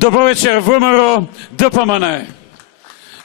Добро вечер ВМРО, ДПМН.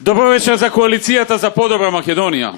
Добро вечер за коалицијата за подобра Македонија.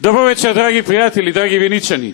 Добро вечер, драги пријатели, драги виничани.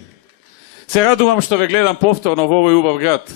Се радувам што ве гледам повторно во овој убав град.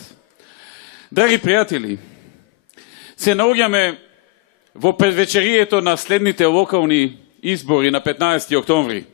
Драги пријатели, се наоѓаме во предвечерието на следните локални избори на 15. октомври.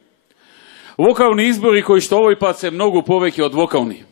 Локални избори кои што овој пат се многу повеќе од локални.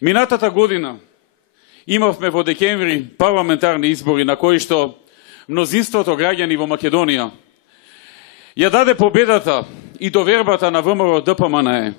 Минатата година имавме во декември парламентарни избори на кои што мнозинството граѓани во Македонија ја даде победата и довербата на ВМРО ДПМН,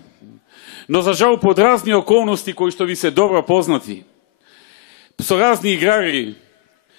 но за жал под разни околности кои што ви се добро познати, со разни играри,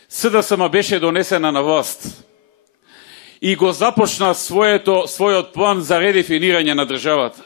СДСМ беше донесена на власт и го започна својот план за редефинирање на државата.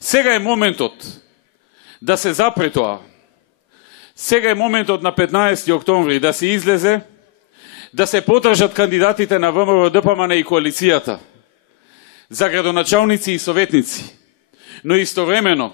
Сега е моментот да се запре тоа. Сега е моментот на 15. октомври да се излезе, да се подржат кандидатите на ВМРО ДПМН и коалицијата за градоначалници и советници, но истовремено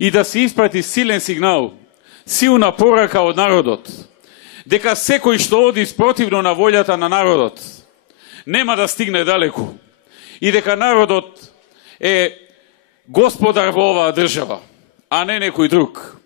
и да се испрати силен сигнал, силна порака од народот, дека секој што оди спротивно на волјата на народот нема да стигне далеку и дека народот е господар во оваа држава, а не некој друг.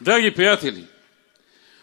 Драги пријатели,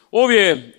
овие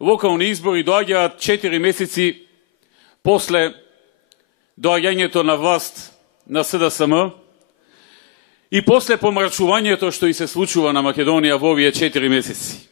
локални избори доаѓаат 4 месеци после доаѓањето на власт на СДСМ и после помрачувањето што и се случува на Македонија во овие 4 месеци.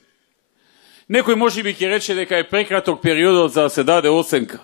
Некој можеби ќе рече дека е прекраток периодот за да се даде оценка,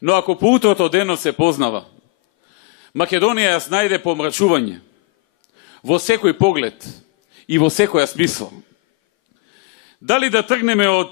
но ако по утрото денот се познава, Македонија ја најде помрачување во секој поглед и во секоја смисла. Дали да тргнеме од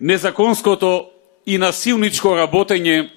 незаконското и насилничко работење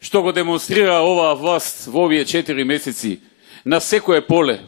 што го демонстрира оваа власт во овие 4 месеци на секое поле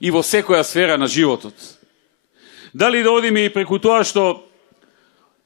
и во секоја сфера на животот. Дали да одиме и преку тоа што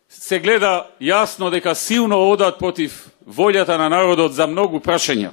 се гледа јасно дека силно одат против волјата на народот за многу прашања,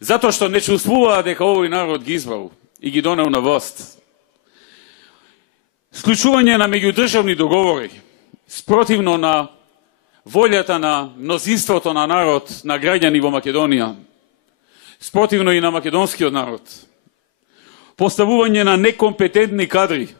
затоа што не чувствуваа дека овој народ ги избрал и ги донел на власт. Склучување на меѓудржавни договори спротивно на волјата на мнозинството на народ, на граѓани во Македонија, спротивно и на македонскиот народ. Поставување на некомпетентни кадри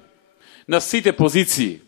на сите позиции,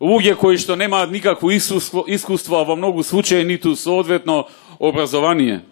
луѓе кои што немаат никакво искуство, а во многу случаи ниту соодветно образование,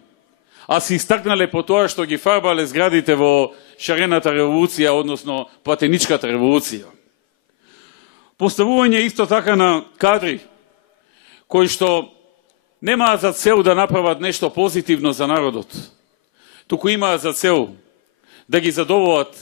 а се истакнале по тоа што ги фарбале зградите во шарената револуција, односно платеничката револуција. Поставување исто така на кадри кои што немаат за цел да направат нешто позитивно за народот, туку имаат за цел да ги задоволат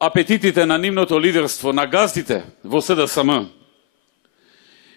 апетитите на нивното лидерство, на газдите во СДСМ.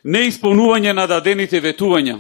Неисполнување на дадените ветувања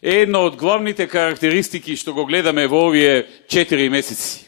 е една од главните карактеристики што го гледаме во овие 4 месеци.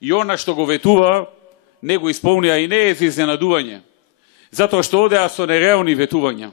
И она што го ветува, не го исполнија и не е за изненадување, затоа што одеа со нереални ветувања.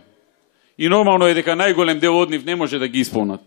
И нормално е дека најголем дел од нив не може да ги исполнат.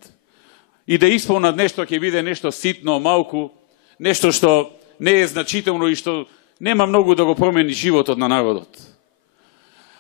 И да исполнат нешто ќе биде нешто ситно, малку, нешто што не е значително и што нема многу да го промени животот на народот.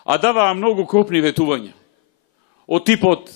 А даваа многу крупни ветувања. Од типот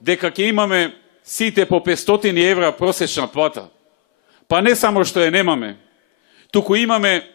дека ќе имаме сите по 500 евра просечна плата. Па не само што ја немаме, туку имаме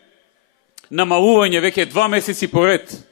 намалување веќе 2 месеци поред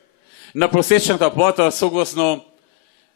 на просечната плата согласно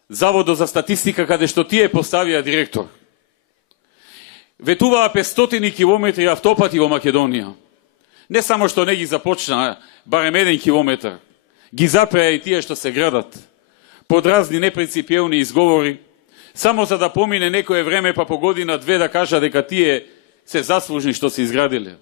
Заводот за статистика, каде што тие поставија директор. Ветуваа 500 километри автопати во Македонија. Не само што не ги започна, барем 1 километар. Ги запреа и тие што се градат. Под разни непринципиелни изговори, само за да помине некое време, па по година-две да кажа дека тие се заслужни што се изградиле.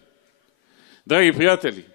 Драги пријатели,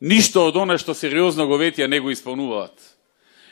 ништо од она што сериозно го ветија не го исполнуваат.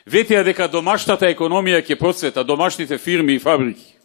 Ветија дека домашната економија ќе процвета, домашните фирми и фабрики.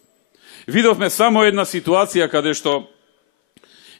Видовме само една ситуација каде што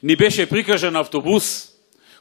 ни беше прикажан автобус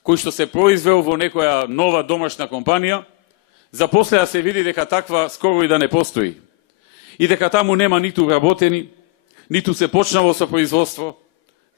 кој што се произвел во некоја нова домашна компанија, за после да се види дека таква скоро и да не постои. И дека таму нема ниту работени, ниту се почнало со производство,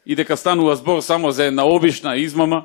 и дека станува збор само за една обична измама,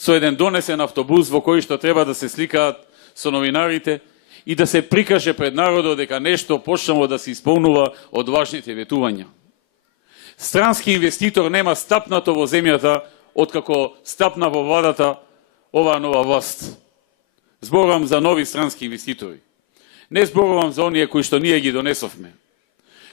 со еден донесен автобус во кој што треба да се сликаат со новинарите и да се прикаже пред народот дека нешто почнало да се исполнува од важните ветувања. Странски инвеститор нема стапнато во земјата откако стапна во владата оваа нова власт. Зборувам за нови странски инвеститори. Не зборувам за оние кои што ние ги донесовме,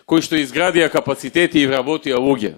кои што изградија капацитети и вработија луѓе.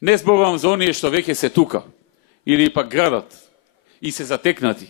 Не зборувам за оние што веќе се тука, или пак градат и се затекнати.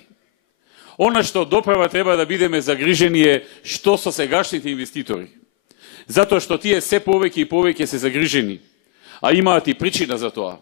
Она што доправа треба да бидеме загрижени е што со сегашните инвеститори. Затоа што тие се повеќе и повеќе се загрижени, а имаат и причина за тоа.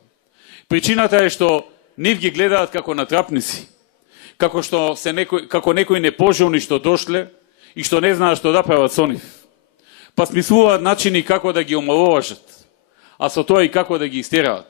Причината е што нив ги гледаат како натрапници, како некои непожелни што дошле и што не знаат што да прават со нив. Па смислуваат начини како да ги омаловажат, а со тоа и како да ги истераат.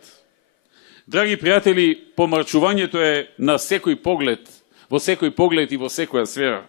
Драги пријатели, помрачувањето е на секој поглед, во секој поглед и во секоја сфера.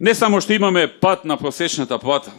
Не само што имаме пат на просечната плата,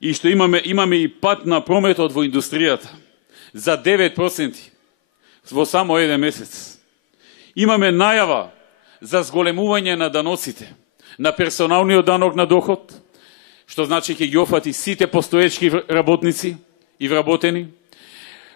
и што имаме и пат на прометот во индустријата за 9% во само еден месец. Имаме најава за зголемување на даноците, на персоналниот данок на доход, што значи ќе ги офати сите постоечки работници и вработени,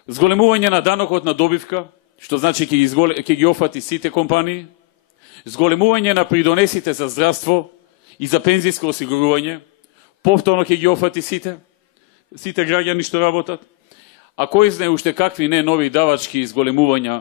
зголемување на данокот на добивка, што значи ќе ги офати сите компании, зголемување на придонесите за здравство и за пензиско осигурување, повторно ќе ги офати сите граѓани што работат, а кој знае уште какви не нови давачки зголемувања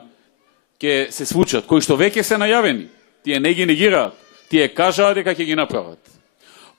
ќе се случат, кои што веќе се најавени, тие не ги негираат, тие кажаат дека ќе ги направат.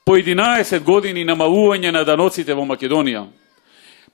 По 11 години намалување на даноците во Македонија,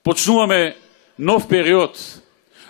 почнуваме нов период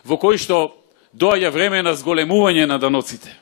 во кој што доаѓа време на зголемување на даноците.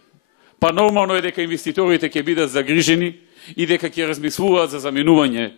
Па нормално е дека инвеститорите ќе бидат загрижени и дека ќе размислуваат за заменување.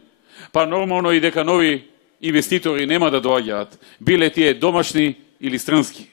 Па нормално е дека нови инвеститори нема да доаѓаат, биле тие домашни или странски.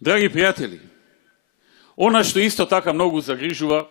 Драги пријатели, она што исто така многу загрижува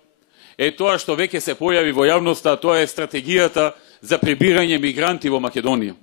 е тоа што веќе се појави во јавноста, тоа е стратегијата за прибирање мигранти во Македонија.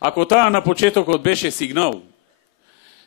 Ако таа на почетокот беше сигнал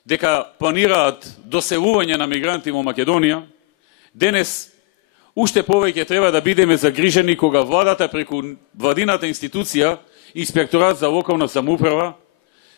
дека планираат доселување на мигранти во Македонија, денес уште повеќе треба да бидеме загрижени кога владата преку владината институција Инспекторат за локална самоуправа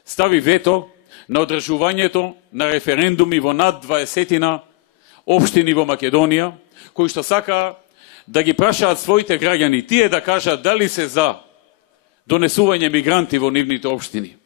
стави вето на одржувањето на референдуми во над 20 општини во Македонија, кои што сака да ги прашаат своите граѓани, тие да кажат дали се за донесување мигранти во нивните општини.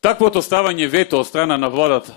Таквото ставање вето од страна на владата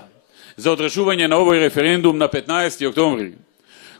за одржување на овој референдум на 15 октомври,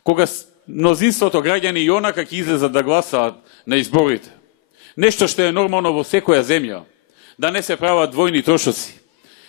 кога мнозинството граѓани и онака ќе излезат да гласаат на изборите. Нешто што е нормално во секоја земја, да не се прават двојни трошоци,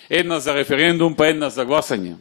една за референдум, па една за гласање.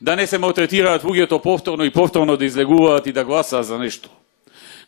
Да не се малтретираат луѓето повторно и повторно да излегуваат и да гласаат за нешто.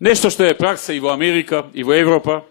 Нешто што е пракса и во Америка, и во Европа,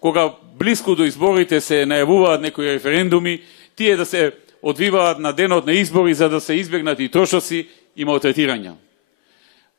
кога блиску до изборите се најавуваат некои референдуми, тие да се одвиваат на денот на избори за да се избегнат и трошоци и малтретирања.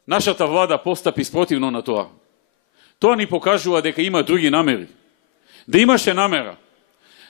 Нашата влада постапи спротивно на тоа. Тоа ни покажува дека има други намери. Да имаше намера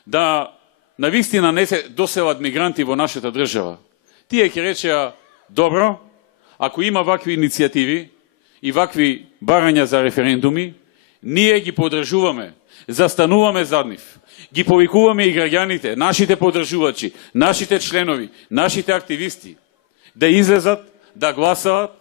да навистина не се доселат мигранти во нашата држава. Тие ќе речеа, добро, ако има вакви иницијативи и вакви барања за референдуми, ние ги поддржуваме, застануваме зад нив, ги повикуваме и граѓаните, нашите поддржувачи, нашите членови, нашите активисти, да излезат, да гласаат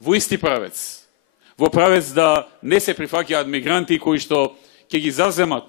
во исти правец. Во правец да не се прифаќаат мигранти кои што ќе ги заземат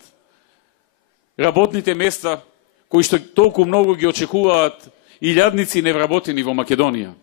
работните места, кои што толку многу ги очекуваат илјадници невработени во Македонија.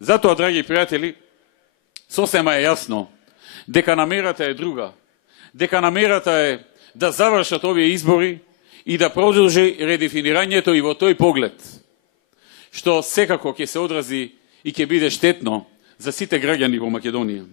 Затоа, драги пријатели, сосема е јасно дека намерата е друга. Дека намерата е да завршат овие избори и да продолжи редефинирањето и во тој поглед, што секако ќе се одрази и ќе биде штетно за сите граѓани во Македонија.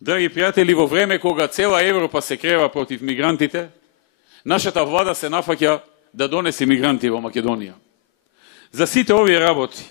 Драги пријатели, во време кога цела Европа се крева против мигрантите, нашата влада се нафаќа да донесе мигранти во Македонија. За сите овие работи,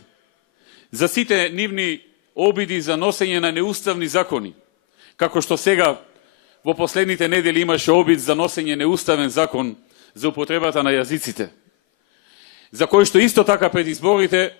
за сите нивни обиди за носење на неуставни закони, како што сега во последните недели имаше обид за носење неуставен закон за употребата на јазиците, за кој што исто така пред изборите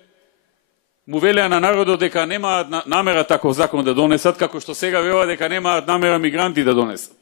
му велеа на народот дека немаат намера таков закон да донесат, како што сега велеа дека немаат намера мигранти да донесат.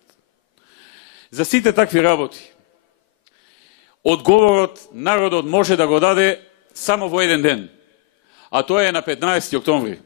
За сите такви работи, одговорот народот може да го даде само во еден ден, а тоа е на 15 октомври.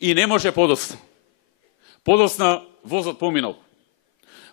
И не може подоцна. Подоцна возот поминал.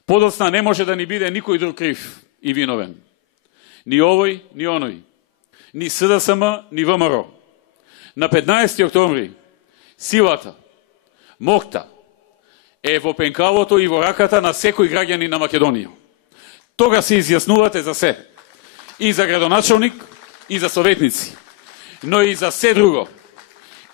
Подоцна не може да ни биде никој друг крив и виновен. Ни овој, ни оној. Ни СДСМ, ни ВМРО. На 15 октомври силата, мокта е во пенкалото и во раката на секој граѓанин на Македонија. Тога се изјаснувате за се. И за градоначалник, и за советници. Но и за се друго.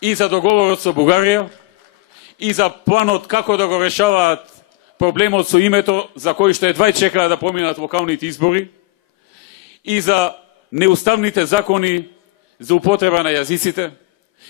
И за договорот со Бугарија, и за планот како да го решаваат проблемот со името за кој што едва чекаа да поминат локалните избори, и за неуставните закони за употреба на јазиците,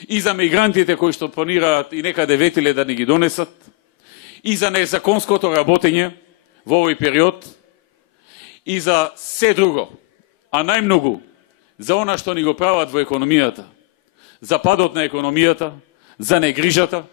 и за мигрантите кои што планираат и некаде ветиле да ни ги донесат, и за незаконското работење во овој период, и за се друго, а најмногу за она што ни го прават во економијата, за падот на економијата, за негрижата,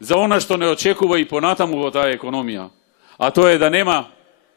за она што не очекува и понатаму во таа економија, а тоа е да нема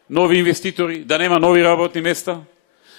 нови инвеститори, да нема нови работни места,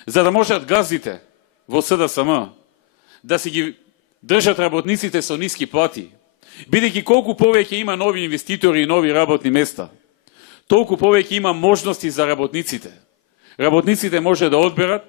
за да можат газдите во СДСМ да си ги држат работниците со ниски плати, бидејќи колку повеќе има нови инвеститори и нови работни места, толку повеќе има можности за работниците. Работниците може да одберат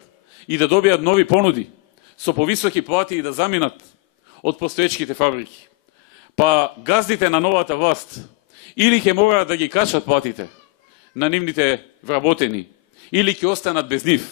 и да добијат нови понуди со повисоки плати и да заминат од постоечките фабрики. Па газдите на новата власт или ќе мораат да ги качат платите на нивните вработени, или ќе останат без нив.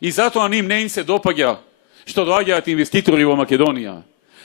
И затоа ним не им се допаѓа што доаѓаат инвеститори во Македонија.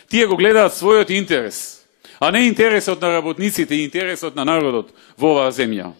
Тие го гледаат својот интерес, а не интересот на работниците и интересот на народот во оваа земја.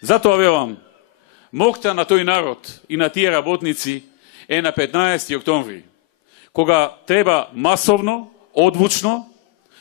Затоа велам, мокта на тој народ и на тие работници е на 15 октомври, кога треба масовно, одвучно,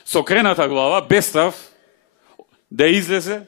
со крената глава, без страв, да излезе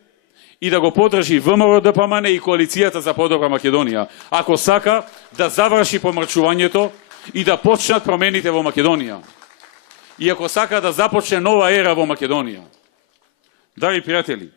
и да го подржи ВМРО ДПМН и Коалицијата за подобра Македонија, ако сака да заврши помрчувањето и да почнат промените во Македонија. И ако сака да започне нова ера во Македонија. Драги пријатели,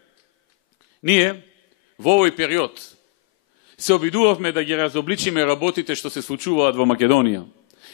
ние во овој период се обидувавме да ги разобличиме работите што се случуваат во Македонија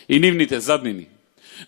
и нивните заднини.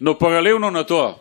Но паралелно на тоа,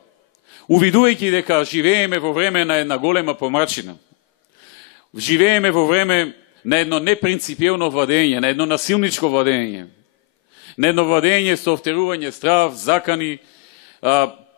увидувајќи дека живееме во време на една голема помрачина, живееме во време на едно непринципиелно владење, на едно насилничко владење, на едно владење со втерување страв, закани,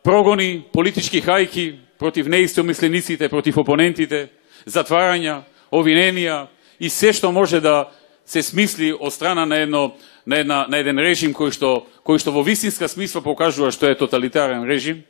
прогони, политички хајки против неистомислениците, против опонентите, затварања, обвиненија и се што може да се смисли од страна на еден режим кој што во вистинска смисла покажува што е тоталитарен режим.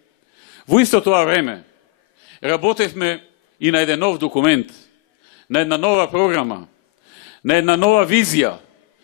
Во исто тоа време работевме и на еден нов документ, на една нова програма, на една нова визија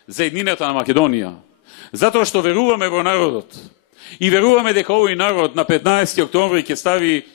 за еднината на Македонија. Затоа што веруваме во народот и веруваме дека овој народ на 15 октомври ќе стави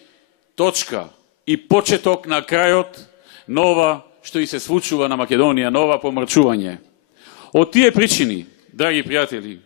точка и почеток на крајот на ова што и се случува на Македонија, нова помрчување. Од тие причини, драги пријатели,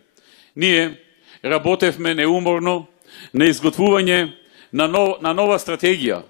ние работевме неуморно на изготвување на нова стратегија,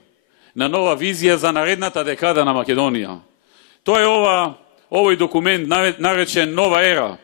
на нова визија за наредната декада на Македонија. Тоа е овој документ наречен Нова ера.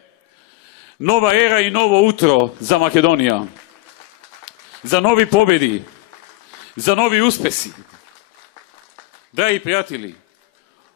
Нова ера и ново утро за Македонија. За нови победи, за нови успеси. Драги пријатели,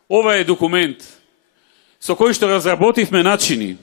ова е документ со кој што разработивме начини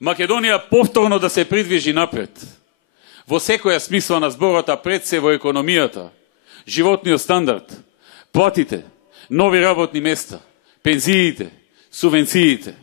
Македонија повторно да се придвижи напред. Во секоја смисла на зборот, а пред се во економијата, животниот стандард, платите, нови работни места, пензиите, субвенциите.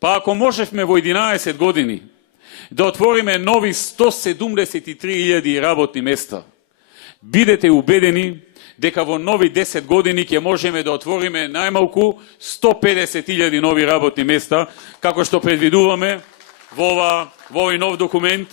Па ако можевме во 11 години да отвориме нови 173.000 работни места, бидете убедени дека во нови 10 години ќе можеме да отвориме најмалку 150.000 нови работни места, како што предвидуваме во овој нов документ,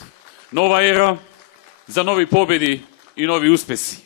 нова ера за нови победи и нови успеси.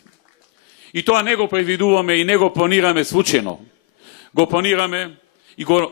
И тоа не го предвидуваме и не го планираме случајно. Го планираме и го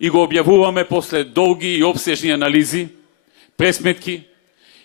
објавуваме после долги и обсежни анализи, пресметки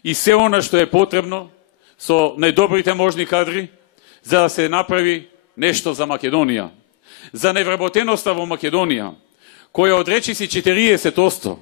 и се она што е потребно со најдобрите можни кадри, за да се направи нешто за Македонија. За невработеноста во Македонија, која од речиси 40%,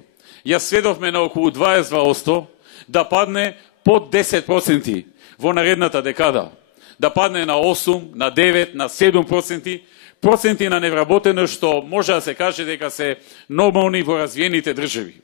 ја сведовме на околу 22%, да падне под 10% во наредната декада. Да падне на 8, на 9, на 7%, проценти на невработеност, што може да се каже дека се нормални во развиените држави.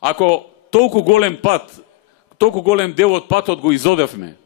Ако толку голем дел од патот го изодевме,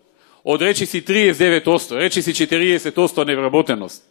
од речиси 39%, речиси 40% невработеност,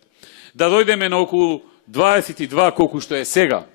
да дојдеме на околу 22, колку што е сега,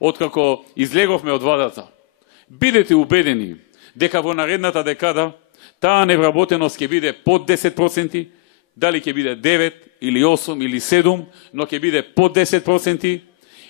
откако излеговме од владата, бидете убедени дека во наредната декада таа невработеност ќе биде под 10%, дали ќе биде 9 или 8 или 7, но ќе биде под 10%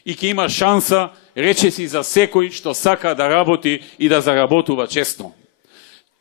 и ќе има шанса, речиси, за секој што сака да работи и да заработува честно.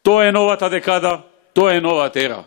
Тоа е новата декада, тоа е новата ера.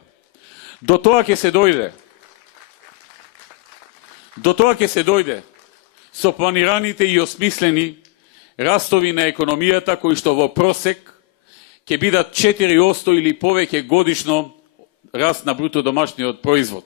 До тоа ќе се дојде со планираните и осмислени растови на економијата, кои што во просек ќе бидат 4% или повеќе годишно раст на бруто домашниот производ.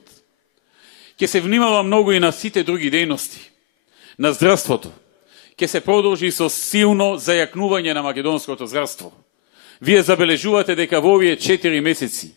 Ќе се внимава многу и на сите други дејности, на здравството. Ќе се продолжи со силно зајакнување на македонското здравство. Вие забележувате дека во овие 4 месеци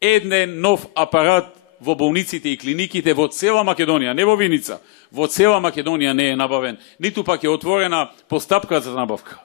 еден нов апарат во болниците и клиниките во цела Македонија, не во Виница, во цела Македонија не е набавен, ниту пак е отворена постапка за набавка.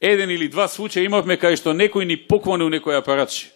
Еден или два случаи имавме кај што некој ни поклонил некој апаратче.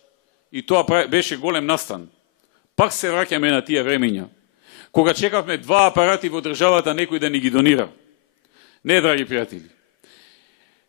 И тоа беше голем настан. Пак се враќаме на тие времења, кога чекавме 2 апарати во државата некој да ни ги донира. Не, драги пријатели.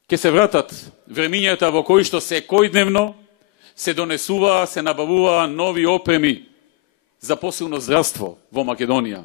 Ке се вратат времењата во кои што секојдневно се донесуваа, се набавуваа нови опреми за посилно здравство во Македонија,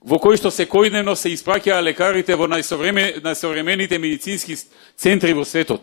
во кои што секојдневно се испраќаа лекарите во најсовремените медицински центри во светот,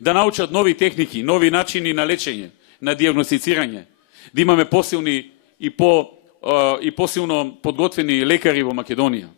да научат нови техники, нови начини на лечење, на диагностицирање, да имаме посилни и посилно подготвени лекари во Македонија.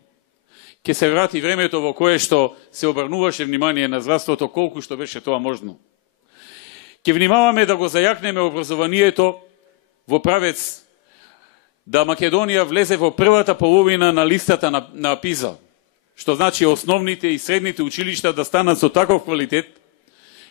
Ке се врати времето во кое што се обрнуваше внимание на здравството колку што беше тоа можно. Ке внимаваме да го зајакнеме образованието во правец да Македонија влезе во првата половина на листата на ПИЗа, што значи основните и средните училишта да станат со таков квалитет,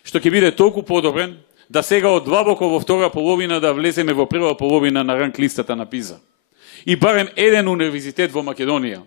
што ќе биде толку подобрен, да сега од длабоко во втора половина да влеземе во прва половина на ранг листата на ПИЗа. И барем еден универзитет во Македонија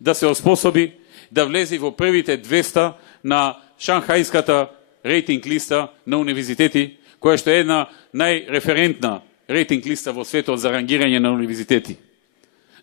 да се оспособи да влезе во првите 200 на Шанхајската рейтинг листа на универзитети, која што е една најреферентна рейтинг листа во светот за рангирање на универзитети.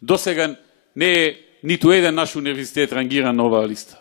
До сега не е ниту еден наш универзитет рангиран на оваа листа.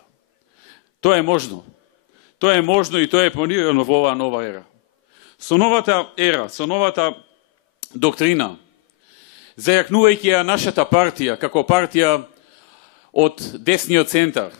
Тоа е можно. Тоа е можно и тоа е планирано во оваа нова ера. Со новата ера, со новата доктрина, зајакнувајќи ја нашата партија како партија од десниот центар,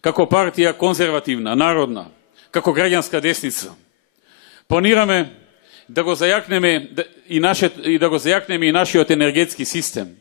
како партија конзервативна, народна, како граѓанска десница, планираме да го зајакнеме и нашиот енергетски систем,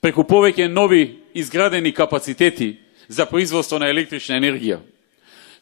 преку повеќе нови изградени капацитети за производство на електрична енергија.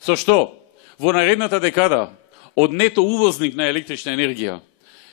Со што, во наредната декада, од нето увозник на електрична енергија,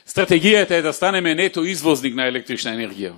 стратегијата е да станеме нето извозник на електрична енергија.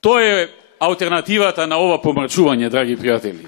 Тоа е алтернативата на ова помрачување, драги пријатели.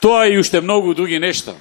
Тоа и уште многу други нешта,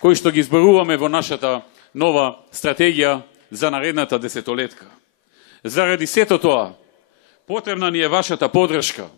кои што ги зборуваме во нашата нова стратегија за наредната десетолетка. Заради сето тоа, потребна ни е вашата поддршка,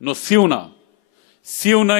но силна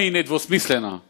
и недвосмислена,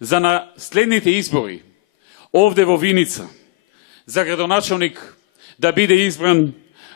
за на следните избори, овде во Виница, за градоначалник да биде избран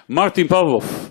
Мартин Павлов,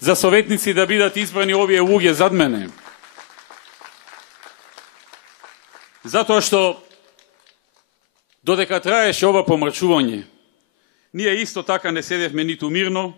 за советници да бидат избрани овие луѓе зад мене. Затоа што додека траеше ова помрачување, ние исто така не седевме ниту мирно,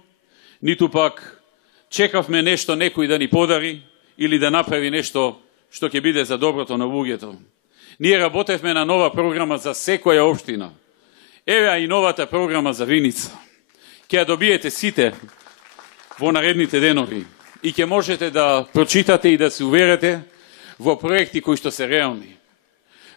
ниту пак чекавме нешто некој да ни подари или да направи нешто што ќе биде за доброто на луѓето. Ние работевме на нова програма за секоја општина. Еве и новата програма за Виница. Ќе ја добиете сите во наредните денови и ќе можете да прочитате и да се уверите во проекти кои што се реални.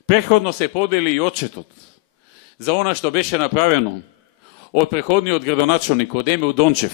Претходно се подели и отчетот за она што беше направено од преходниот градоначалник, од Емил Дончев,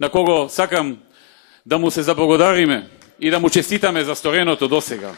на кого сакам да му се заблагодариме и да му честитаме за стореното досега.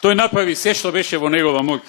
Тој направи се што беше во негова моќ.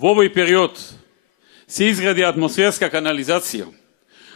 Во овој период се изгради атмосферска канализација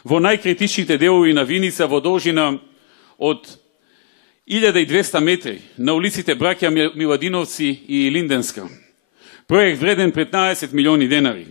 во најкритичните делови на Виница во должина од 1200 метри на улиците Браќа Миладиновци и Линденска. Проект вреден 15 милиони денари.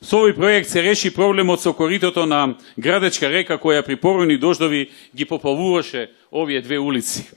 Со овој проект се реши проблемот со коритото на Градечка река која при поройни дождови ги поплавуваше овие две улици.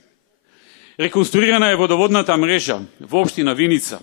Реконструирана е водоводната мрежа во општина Виница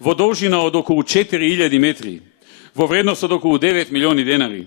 во должина од околу 4000 метри, во вредност од околу 9 милиони денари.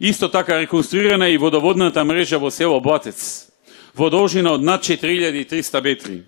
Исто така реконструирана е и водоводната мрежа во село Блатец, во должина од над 4300 метри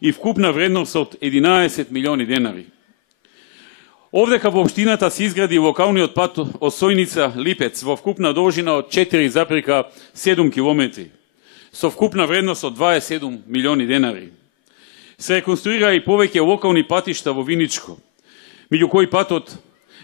и вкупна вредност од 11 милиони денари. Овдека во општината се изгради локалниот пат од Сојница Липец во вкупна должина од 4,7 километри, со вкупна вредност од 27 милиони денари. Се реконструира и повеќе локални патишта во Виничко, меѓу кои патот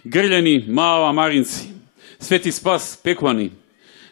Грљани, Мала Маринци, Свети Спас, Пеквани,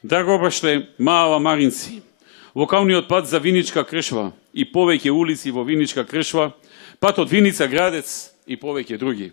Драгобрашле, Мала Маринци, локалниот пат за Виничка Кршва и повеќе улици во Виничка Кршва, патот Виница Градец и повеќе други.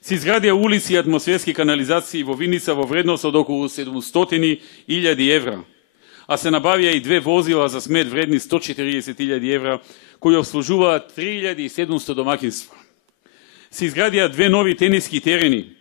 Се изградија улици и атмосферски канализации во Виница во вредност од околу 700.000 евра, а се набавија и две возила за смет вредни 140.000 евра, кои обслужуваат 3700 домакинства. Се изградија две нови тениски терени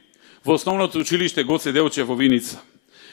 во основното училиште Гоце Делчев во Виница,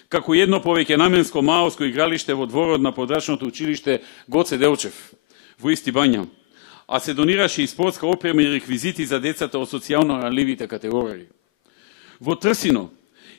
како едно повеќе наменско маалско игралиште во дворот на подрачното училиште Гоце Делчев во Исти Бања, а се донираше и спортска опрема и реквизити за децата од социјално ранливите категории. Во Трсино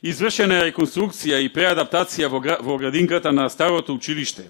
извршена е реконструкција и преадаптација во градинката на старото училиште,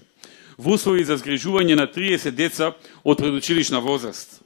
во услови за згрижување на 30 деца од предучилишна возраст.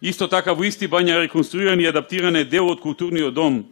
Исто така во Исти Бања реконструиран и адаптиран е дел од културниот дом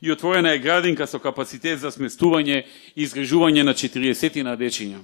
и отворена е градинка со капацитет за сместување и згрижување на 40 на дечиња.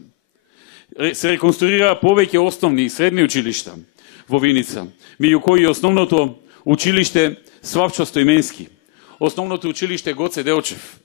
Се реконструира повеќе основни и средни училишта во Виница, меѓу кои основното училиште Славчо Стојменски, основното училиште Гоце Делчев,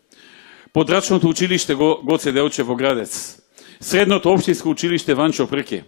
подрачното училиште Гоце Делчев во Градец, средното општинско училиште Ванчо Прке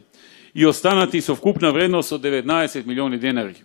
и останати со вкупна вредност од 19 милиони денари.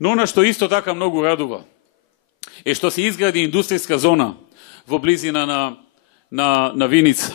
Но она што исто така многу радува е што се изгради индустријска зона во близина на Виница,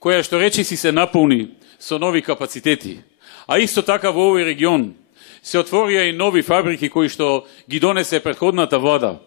која што речиси се наполни со нови капацитети. А исто така во овој регион се отворија и нови фабрики кои што ги донесе претходната влада.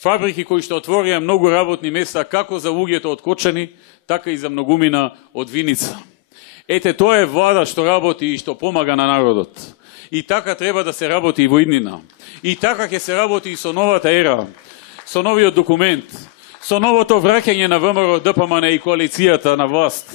Фабрики кои што отворија многу работни места како за луѓето од Кочани, така и за многумина од Виница. Ете, тоа е влада што работи и што помага на народот. И така треба да се работи и во иднина. И така ќе се работи и со новата ера, со новиот документ, со новото враќање на ВМРО ДПМН и коалицијата на власт.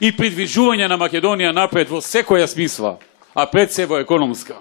И придвижување на Македонија напред во секоја смисла, а пред се во економска.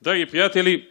Драги пријатели,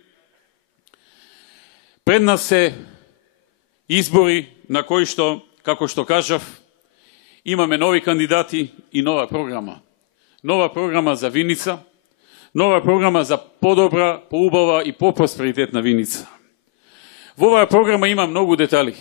пред нас се избори на кои што, како што кажав, имаме нови кандидати и нова програма. Нова програма за Виница, нова програма за подобра, поубава и попросперитетна Виница. Во оваа програма има многу детали.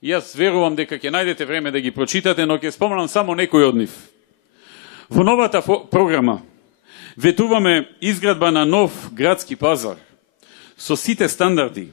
И јас верувам дека ќе најдете време да ги прочитате, но ќе споменам само некои од нив. Во новата програма ветуваме изградба на нов градски пазар со сите стандарди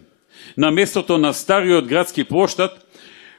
на местото на стариот градски плоштад,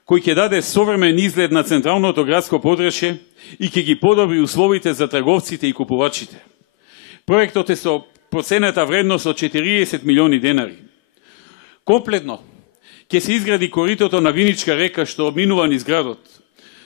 кој ќе даде современ изглед на централното градско подречје и ќе ги подобри условите за трговците и купувачите. Проектот е со проценета вредност од 40 милиони денари. Комплетно ќе се изгради коритото на Виничка река што обминува низ градот,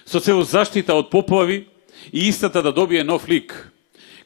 со цел заштита од поплави и истата да добие нов лик,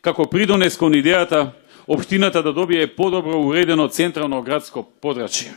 како придонес кон идејата општината да добие подобро уредено централно градско подрачје.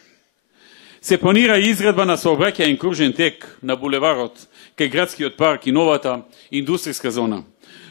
Се планира и изградба на сообраќаен кружен тек на булеварот кај градскиот парк и новата индустријска зона,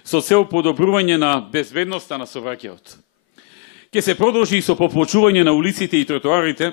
со цел подобрување на безбедноста на сообраќајот. Ќе се продолжи и со поплочување на улиците и тротоарите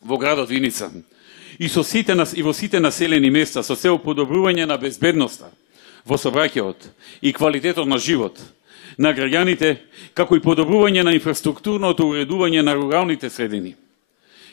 во градот Виница и во сите населени места со цел подобрување на безбедноста во сообраќајот и квалитетот на живот на граѓаните, како и подобрување на инфраструктурното уредување на руралните средини.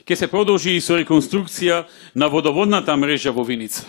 Ке се продолжи и со реконструкција на водоводната мрежа во Виница,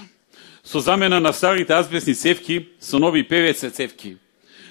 со замена на старите азбестни цевки со нови ПВЦ цевки,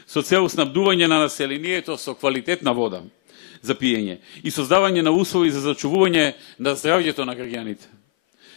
со цел снабдување на населението со квалитетна вода за пиење и создавање на услови за зачувување на здравјето на граѓаните.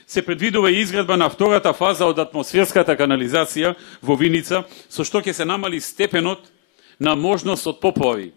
Се предвидува и изградба на втората фаза од атмосферската канализација во Виница, со што ќе се намали степенот на можност од поплави,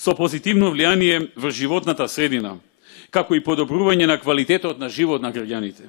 со позитивно влијание врз животната средина, како и подобрување на квалитетот на живот на граѓаните.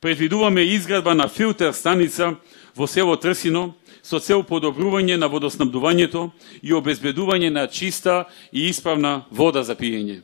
Предвидуваме изградба на филтер станица во село Трсино со цел подобрување на водоснабдувањето и обезбедување на чиста и исправна вода за пиење.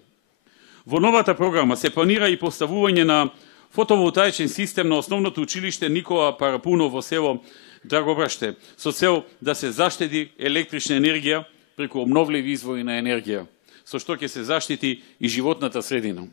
Во новата програма се планира и поставување на фотоволтаичен систем на основното училиште Никола Парапунов во село Драгобраште, со цел да се заштеди електрична енергија преку обновливи извори на енергија, со што ќе се заштити и животната средина.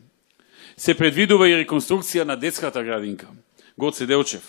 Се предвидува и реконструкција на детската градинка Гоце Делчев,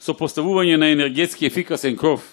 со поставување на енергетски ефикасен кров,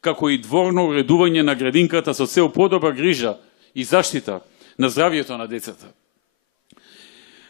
како и дворно уредување на градинката со цел подобра грижа и заштита на здравјето на децата.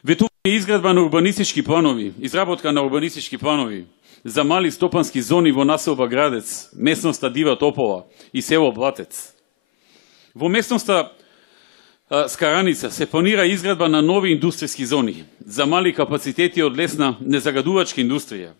Ветување изградба на урбанистички планови, изработка на урбанистички планови за мали стопански зони во населба Градец, местноста Дива Топола и село Блатец. Во местноста Скараница се планира изградба на нови индустријски зони за мали капацитети од лесна незагадувачка индустрија,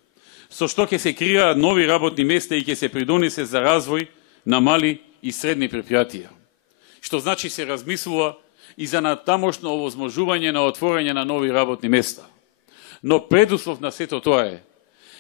со што ќе се креираат нови работни места и ќе се придонесе за развој на мали и средни предпријатија. Што значи се размислува и за натамошно овозможување на отворање на нови работни места. Но предуслов на сето тоа е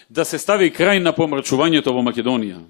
да се стави крај на помрачувањето во Македонија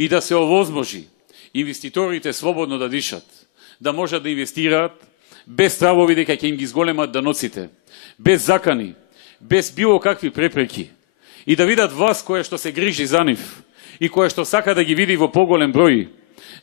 и да се овозможи инвеститорите слободно да дишат, да можат да инвестираат без стравови дека ќе им ги зголемат даноците, без закани, без било какви препреки, и да видат власт која што се грижи за нив и која што сака да ги види во поголем број,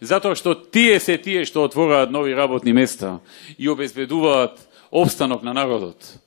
затоа што тие се тие што отвораат нови работни места и обезбедуваат опстанок на народот.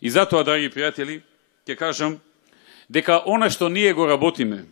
И затоа, драги пријатели, ќе кажам дека она што ние го работиме,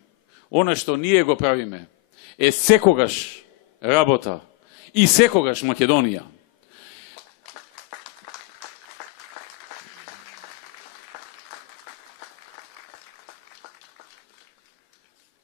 она што ние го правиме, е секогаш работа и секогаш Македонија.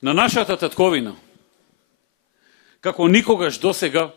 На нашата татковина, како никогаш досега,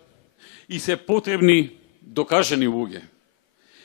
и се потребни докажани луѓе.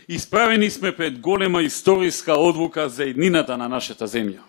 Исправени сме пред голема историска одлука за еднината на нашата земја.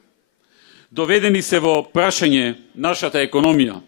Доведени се во прашање нашата економија,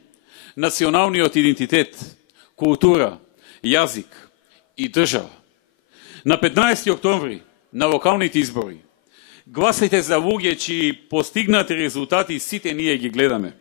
националниот идентитет, култура, јазик и држава. На 15. октомври, на локалните избори, гласайте за луѓе чии постигнати резултати сите ние ги гледаме.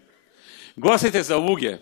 Гласайте за луѓе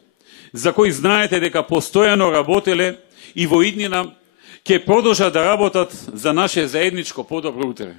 за кои знаете дека постојано работеле и во иднина ќе продолжат да работат за наше заедничко подобро утре.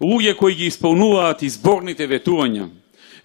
Луѓе кои ги исполнуваат изборните ветувања,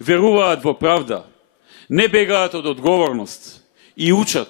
веруваат во правда, не бегаат од одговорност и учат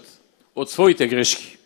од своите грешки.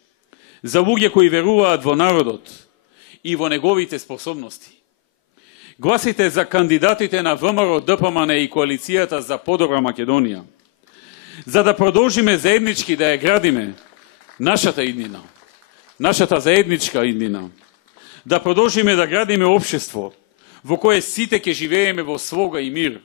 За луѓе кои веруваат во народот и во неговите способности. Гласите за кандидатите на ВМРО, ДПМН и коалицијата за подобра Македонија, за да продолжиме заеднички да ја градиме нашата иднина, нашата заедничка иднина, да продолжиме да градиме општество во кое сите ќе живееме во слога и мир,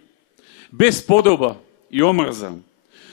без подоба и омрза,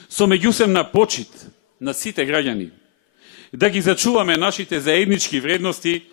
со меѓусебна почит на сите граѓани, да ги зачуваме нашите заеднички вредности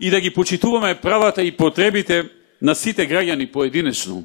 и да ги почитуваме правата и потребите на сите граѓани поединечно,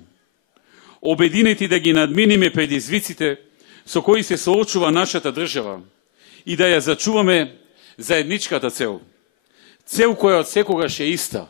обединети да ги надминиме предизвиците со кои се соочува нашата држава и да ја зачуваме заедничката цел. Цел која од секогаш е иста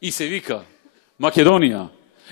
и се вика Македонија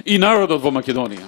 и народот во Македонија.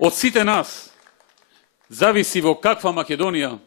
Од сите нас зависи во каква Македонија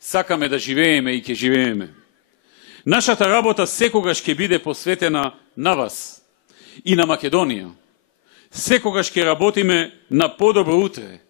сакаме да живееме и ќе живееме. Нашата работа секогаш ќе биде посветена на вас и на Македонија. Секогаш ќе работиме на подобро утре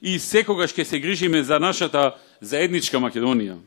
и секогаш ќе се грижиме за нашата заедничка Македонија.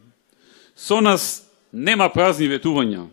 Со нас нема празни ветувања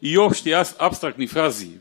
и општи абстрактни фрази,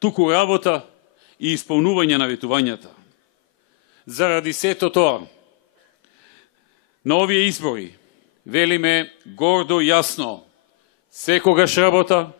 туку работа и исполнување на ветувањата. Заради сето тоа, на овие избори велиме гордо и јасно: секогаш работа,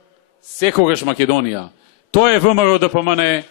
секогаш Македонија. Тоа е ВМРО ДПМНЕ,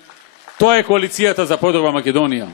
тоа е коалицијата за подобра Македонија.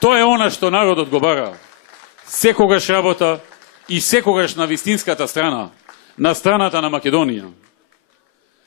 Тоа е она што народот го бара. Секогаш работа и секогаш на вистинската страна, на страната на Македонија.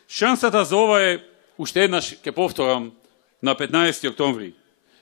Шансата за ова е, уште еднаш ќе повторам, на 15. октомври.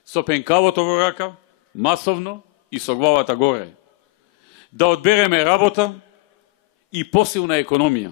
Со пенкавото во рака, масовно и со главата горе. Да одбереме работа и посилна економија.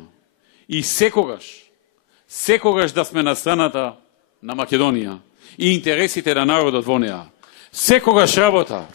И секогаш да сме на страната на Македонија и интересите на народот во неа. Секогаш работа,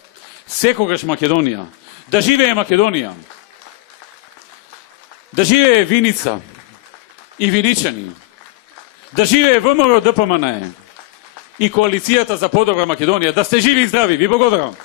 секогаш Македонија. Да живее Македонија. Да живее Виница и виничани. Да живее ВМРО ДПМНЕ и коалицијата за подобра Македонија. Да сте живи и здрави. Ви благодарам.